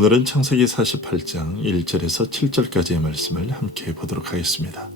오늘은 창세기 48장 1절에서 7절까지의 말씀을 함께 보도록 하겠습니다.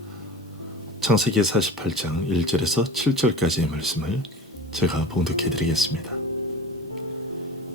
창세기 48장 1절에서 7절까지의 말씀을 제가 봉독해 드리겠습니다.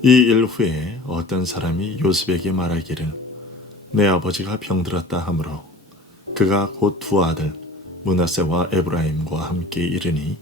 이 일 후에 어떤 사람이 요셉에게 말하기를 내 아버지가 병들었다 하므로 그가 곧 두 아들 므낫세와 에브라임과 함께 이르니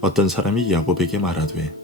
어떤 사람이 야곱에게 말하되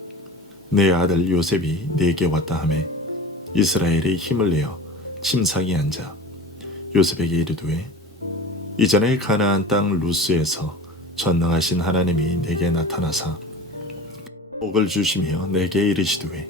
내 아들 요셉이 내게 왔다 하매 이스라엘이 힘을 내어 침상에 앉아 요셉에게 이르되 이전에 가나안 땅 루스에서 전능하신 하나님이 내게 나타나사 복을 주시며 내게 이르시되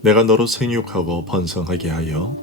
내가 너로 생육하고 번성하게 하여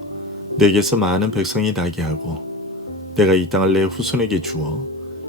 내게서 많은 백성이 나게 하고 내가 이 땅을 내 후손에게 주어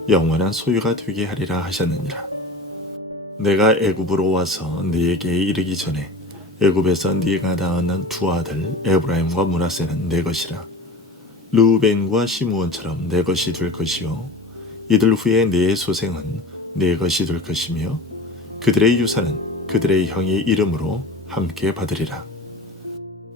영원한 소유가 되게 하리라 하셨느니라. 내가 애굽으로 와서 네게 이르기 전에 애굽에서 네가 낳은 두 아들 에브라임과 므낫세는 내 것이라. 르우벤과 시므온처럼 내 것이 될 것이요 이들 후에 네 소생은 내 것이 될 것이며 그들의 유산은 그들의 형의 이름으로 함께 받으리라.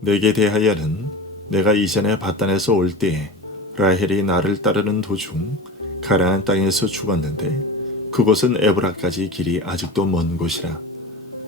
내게 대하여는 내가 이전에 바단에서 올 때에 라헬이 나를 따르는 도중 가나안 땅에서 죽었는데 그곳은 에브라까지 길이 아직도 먼 곳이라.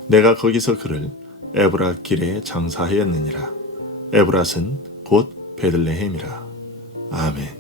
내가 거기서 그를 에브라 길에 장사하였느니라. 에브랏은 곧 베들레헴이라. 아멘.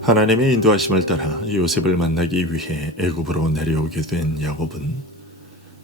하나님의 인도하심을 따라 요셉을 만나기 위해 애굽으로 내려오게 된 야곱은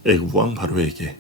애굽 왕 바로에게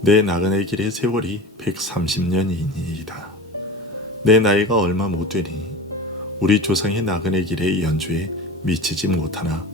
내 나그네 길의 세월이 130년이니이다. 내 나이가 얼마 못 되니 우리 조상의 나그네 길의 연주에 미치지 못하나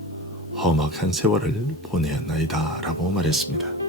험악한 세월을 보내었나이다 라고 말했습니다.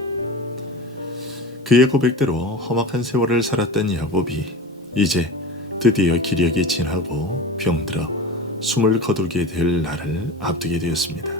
그의 고백대로 험악한 세월을 살았던 야곱이 이제 드디어 기력이 지나고 병들어 숨을 거두게 될 날을 앞두게 되었습니다.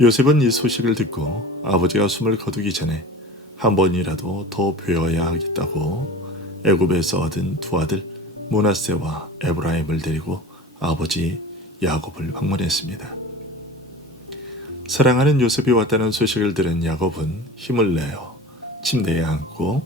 요셉은 이 소식을 듣고 아버지가 숨을 거두기 전에 한 번이라도 더 배워야 하겠다고 애굽에서 얻은 두 아들 므낫세와 에브라임을 데리고 아버지 야곱을 방문했습니다. 사랑하는 요셉이 왔다는 소식을 들은 야곱은 힘을 내어 침대에 앉고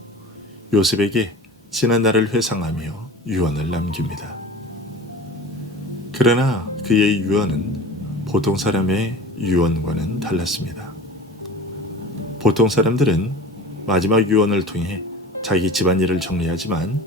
요셉에게 지난 날을 회상하며 유언을 남깁니다. 그러나 그의 유언은 보통 사람의 유언과는 달랐습니다. 보통 사람들은 마지막 유언을 통해 자기 집안일을 정리하지만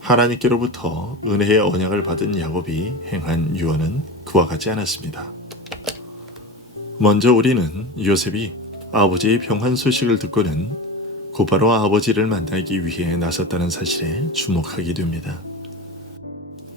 하나님께로부터 은혜의 언약을 받은 야곱이 행한 유언은 그와 같지 않았습니다. 먼저 우리는 요셉이 아버지의 병환 소식을 듣고는 곧바로 아버지를 만나기 위해 나섰다는 사실에 주목하게 됩니다.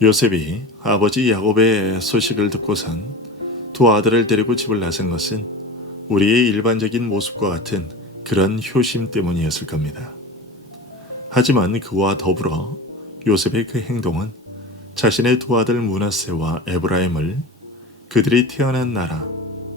요셉이 아버지 야곱의 소식을 듣고선 두 아들을 데리고 집을 나선 것은 우리의 일반적인 모습과 같은 그런 효심 때문이었을 겁니다. 하지만 그와 더불어 요셉의 그 행동은 자신의 두 아들 므낫세와 에브라임을 그들이 태어난 나라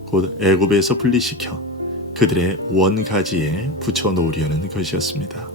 곧 애굽에서 분리시켜 그들의 원가지에 붙여놓으려는 것이었습니다.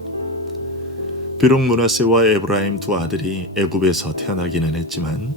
비록 므낫세와 에브라임 두 아들이 애굽에서 태어나기는 했지만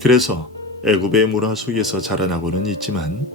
그래서 애굽의 문화 속에서 자라나고는 있지만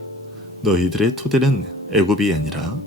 너희들의 토대는 애굽이 아니라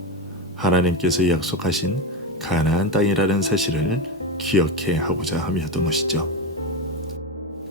하나님께서 약속하신 가나안 땅이라는 사실을 기억해 하고자 함이었던 것이죠.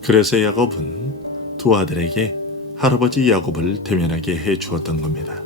그래서 야곱은 두 아들에게 할아버지 야곱을 대면하게 해 주었던 겁니다.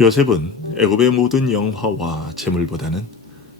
요셉은 애굽의 모든 영화와 재물보다는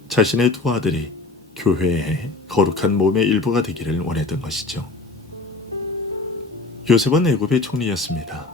자신의 두 아들이 교회의 거룩한 몸의 일부가 되기를 원했던 것이죠. 요셉은 애굽의 총리였습니다.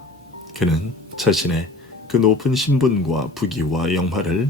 그는 자신의 그 높은 신분과 부귀와 영화를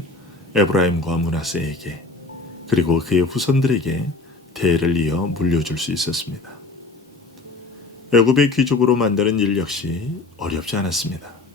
에브라임과 므낫세에게 그리고 그의 후손들에게 대를 이어 물려줄 수 있었습니다. 애굽의 귀족으로 만드는 일 역시 어렵지 않았습니다.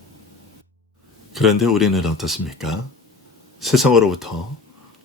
그런데 우리는 어떻습니까? 세상으로부터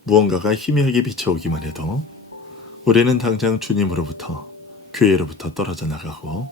무언가가 희미하게 비춰오기만 해도 우리는 당장 주님으로부터 교회로부터 떨어져 나가고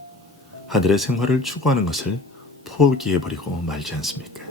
하늘의 생활을 추구하는 것을 포기해버리고 말지 않습니까?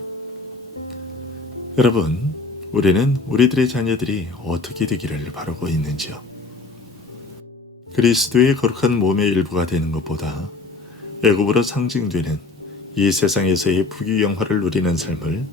여러분, 우리는 우리들의 자녀들이 어떻게 되기를 바라고 있는지요? 그리스도의 거룩한 몸의 일부가 되는 것보다 애굽으로 상징되는 이 세상에서의 부귀영화를 누리는 삶을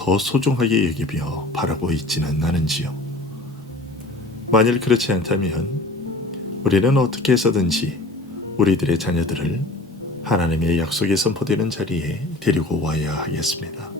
더 소중하게 여기며 바라고 있지는 않은지요. 만일 그렇지 않다면 우리는 어떻게 해서든지 우리들의 자녀들을 하나님의 약속이 선포되는 자리에 데리고 와야 하겠습니다.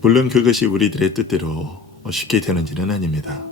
물론 그것이 우리들의 뜻대로 쉽게 되는지는 아닙니다.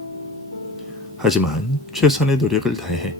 하지만 최선의 노력을 다해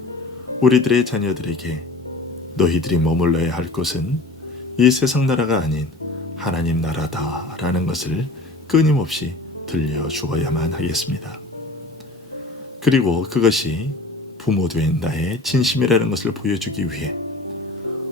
우리들의 자녀들에게 너희들이 머물러야 할 곳은 이 세상 나라가 아닌 하나님 나라다라는 것을 끊임없이 들려주어야만 하겠습니다. 그리고 그것이 부모된 나의 진심이라는 것을 보여주기 위해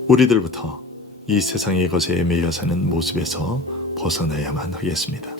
우리들부터 이 세상의 것에 매여 사는 모습에서 벗어나야만 하겠습니다.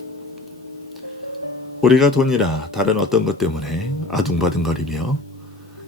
우리가 돈이나 다른 어떤 것 때문에 아둥바둥거리며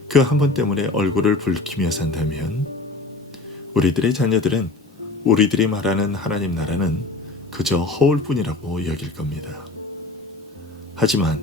그 한 번 때문에 얼굴을 붉히며 산다면 우리들의 자녀들은 우리들이 말하는 하나님 나라는 그저 허울뿐이라고 여길 겁니다. 하지만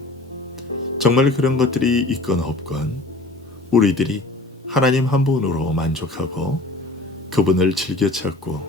정말 그런 것들이 있건 없건 우리들이 하나님 한 분으로 만족하고 그분을 즐겨 찾고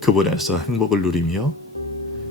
그분에서 행복을 누리며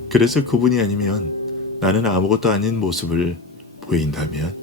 그래서 그분이 아니면 나는 아무것도 아닌 모습을 보인다면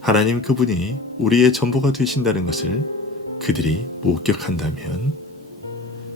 하나님 그분이 우리의 전부가 되신다는 것을 그들이 목격한다면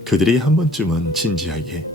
그들이 한 번쯤은 진지하게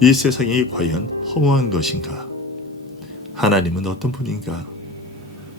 이 세상이 과연 허무한 것인가? 하나님은 어떤 분인가?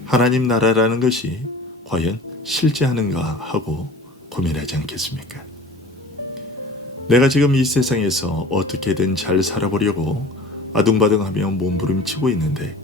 하나님 나라라는 것이 과연 실제하는가 하고 고민하지 않겠습니까? 내가 지금 이 세상에서 어떻게든 잘 살아보려고 아둥바둥하며 몸부림치고 있는데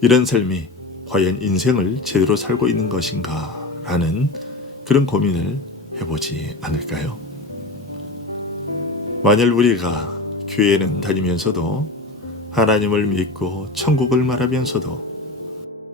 이런 삶이 과연 인생을 제대로 살고 있는 것인가 라는 그런 고민을 해보지 않을까요? 만일 우리가 교회는 다니면서도 하나님을 믿고 천국을 말하면서도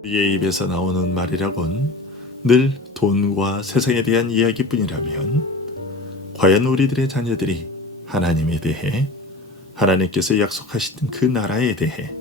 우리의 입에서 나오는 말이라곤 늘 돈과 세상에 대한 이야기뿐이라면 과연 우리들의 자녀들이 하나님에 대해 하나님께서 약속하신 그 나라에 대해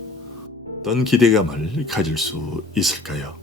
어떤 기대감을 가질 수 있을까요?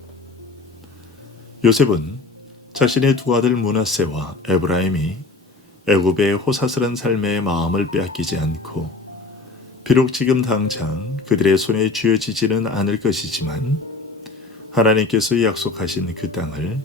요셉은 자신의 두 아들 므낫세와 에브라임이 애굽의 호사스런 삶의 마음을 빼앗기지 않고 비록 지금 당장 그들의 손에 쥐어지지는 않을 것이지만 하나님께서 약속하신 그 땅을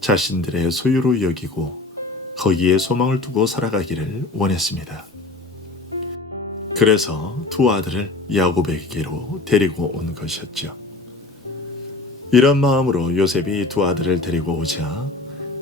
자신들의 소유로 여기고 거기에 소망을 두고 살아가기를 원했습니다. 그래서 두 아들을 야곱에게로 데리고 온 것이었죠. 이런 마음으로 요셉이 두 아들을 데리고 오자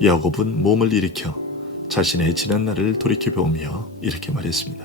야곱은 몸을 일으켜 자신의 지난 날을 돌이켜보며 이렇게 말했습니다.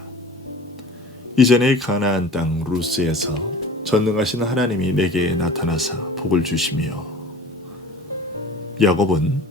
이전에 가나안 땅 루스에서 전능하신 하나님이 내게 나타나사 복을 주시며 야곱은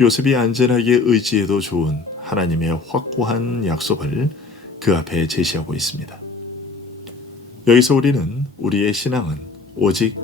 요셉이 안전하게 의지해도 좋은 하나님의 확고한 약속을 그 앞에 제시하고 있습니다. 여기서 우리는 우리의 신앙은 오직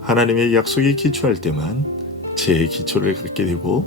하나님의 약속에 기초할 때만 제 기초를 갖게 되고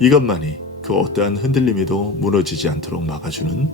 이것만이 그 어떠한 흔들림에도 무너지지 않도록 막아주는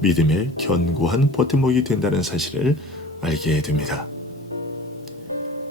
믿음의 견고한 버팀목이 된다는 사실을 알게 됩니다.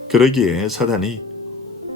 그러기에 사단이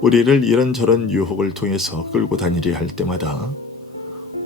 우리를 이런저런 유혹을 통해서 끌고 다니려 할 때마다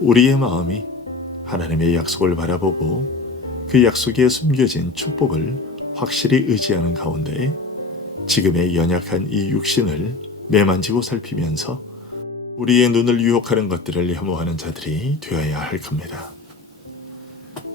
우리의 마음이 하나님의 약속을 바라보고 그 약속에 숨겨진 축복을 확실히 의지하는 가운데 지금의 연약한 이 육신을 매만지고 살피면서 우리의 눈을 유혹하는 것들을 혐오하는 자들이 되어야 할 겁니다.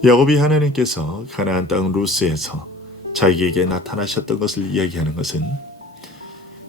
야곱이 하나님께서 가나안 땅 루스에서 자기에게 나타나셨던 것을 이야기하는 것은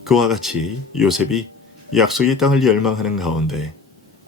그와 같이 요셉이 약속의 땅을 열망하는 가운데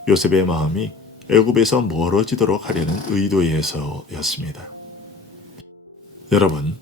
요셉의 마음이 애굽에서 멀어지도록 하려는 의도에서였습니다. 여러분,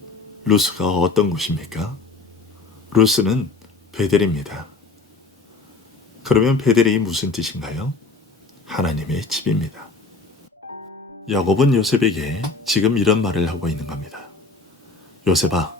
루스가 어떤 곳입니까? 루스는 베델입니다. 그러면 베델이 무슨 뜻인가요? 하나님의 집입니다. 야곱은 요셉에게 지금 이런 말을 하고 있는 겁니다. 요셉아,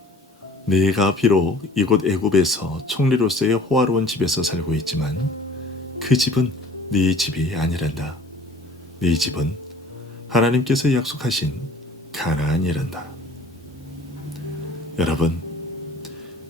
네가 비록 이곳 애굽에서 총리로서의 호화로운 집에서 살고 있지만 그 집은 네 집이 아니란다. 네 집은 하나님께서 약속하신 가나안이란다. 여러분,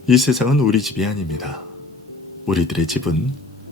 이 세상은 우리 집이 아닙니다. 우리들의 집은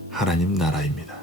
하나님 나라입니다.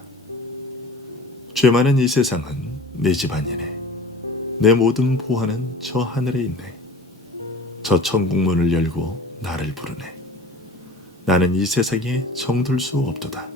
죄 많은 이 세상은 내 집 아니네. 내 모든 보화는 저 하늘에 있네. 저 천국문을 열고 나를 부르네. 나는 이 세상에 정들 수 없도다.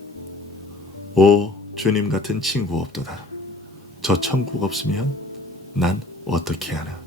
오 주님 같은 친구 없도다. 저 천국 없으면 난 어떻게 하나.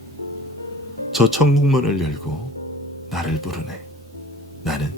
저 천국문을 열고 나를 부르네. 나는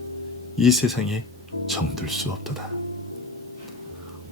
이 세상에 정들 수 없도다.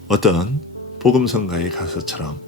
어떤 복음성가의 가사처럼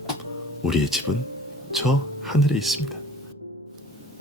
우리의 집은 저 하늘에 있습니다.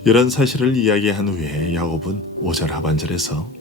이런 사실을 이야기한 후에 야곱은 5절 하반절에서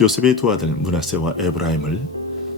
요셉의 두 아들 므낫세와 에브라임을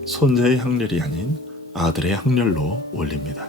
손자의 학렬이 아닌 아들의 학렬로 올립니다.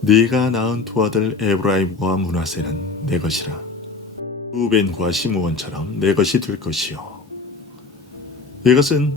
네가 낳은 두 아들 에브라임과 므낫세는 내 것이라. 루벤과 시므온처럼 내 것이 될 것이요. 이것은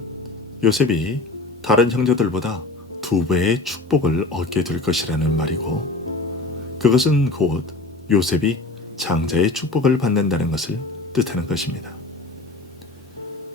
요셉이 다른 형제들보다 2배의 축복을 얻게 될 것이라는 말이고, 그것은 곧 요셉이 장자의 축복을 받는다는 것을 뜻하는 것입니다.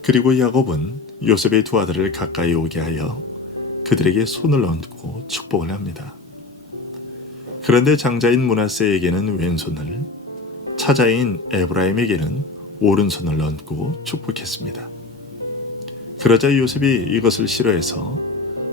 그리고 야곱은 요셉의 두 아들을 가까이 오게 하여 그들에게 손을 얹고 축복을 합니다. 그런데 장자인 므낫세에게는 왼손을, 차자인 에브라임에게는 오른손을 얹고 축복했습니다. 그러자 요셉이 이것을 싫어해서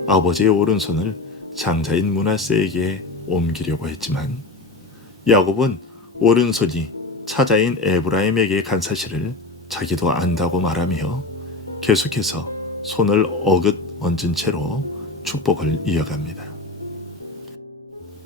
아버지의 오른손을 장자인 므낫세에게 옮기려고 했지만, 야곱은 오른손이 차자인 에브라임에게 간 사실을 자기도 안다고 말하며 계속해서 손을 어긋 얹은 채로 축복을 이어갑니다.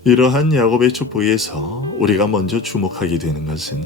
이러한 야곱의 축복에서 우리가 먼저 주목하게 되는 것은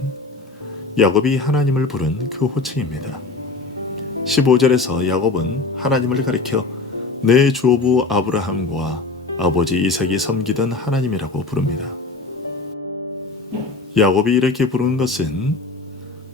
야곱이 하나님을 부른 그 호칭입니다. 15절에서 야곱은 하나님을 가리켜 내 조부 아브라함과 아버지 이삭이 섬기던 하나님이라고 부릅니다. 야곱이 이렇게 부른 것은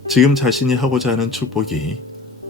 지금 자신이 하고자 하는 축복이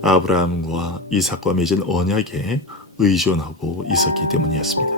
아브라함과 이삭과 맺은 언약에 의존하고 있었기 때문이었습니다.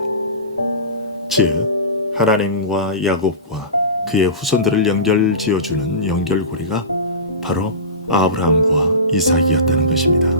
즉 하나님과 야곱과 그의 후손들을 연결지어주는 연결고리가 바로 아브라함과 이삭이었다는 것입니다.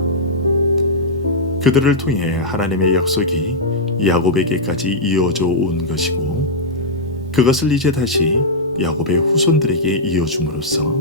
그들을 통해 하나님의 약속이 야곱에게까지 이어져 온 것이고, 그것을 이제 다시 야곱의 후손들에게 이어줌으로써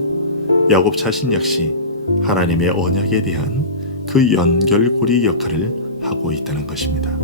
야곱 자신 역시 하나님의 언약에 대한 그 연결고리 역할을 하고 있다는 것입니다.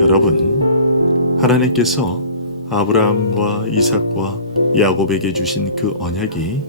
여러분, 하나님께서 아브라함과 이삭과 야곱에게 주신 그 언약이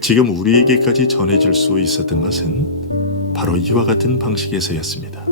지금 우리에게까지 전해질 수 있었던 것은 바로 이와 같은 방식에서였습니다.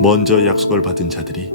먼저 약속을 받은 자들이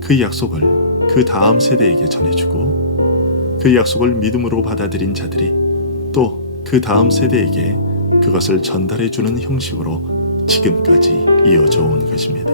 그 약속을 그 다음 세대에게 전해주고, 그 약속을 믿음으로 받아들인 자들이 또 그 다음 세대에게 그것을 전달해주는 형식으로 지금까지 이어져 온 것입니다.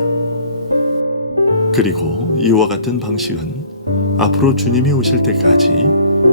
그리고 이와 같은 방식은 앞으로 주님이 오실 때까지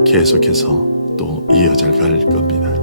계속해서 또 이어져 갈 겁니다.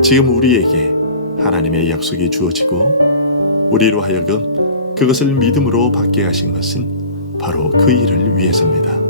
지금 우리에게 하나님의 약속이 주어지고 우리로 하여금 그것을 믿음으로 받게 하신 것은 바로 그 일을 위해서입니다.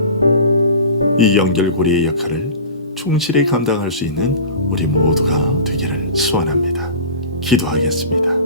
이 연결고리의 역할을 충실히 감당할 수 있는 우리 모두가 되기를 소원합니다. 기도하겠습니다.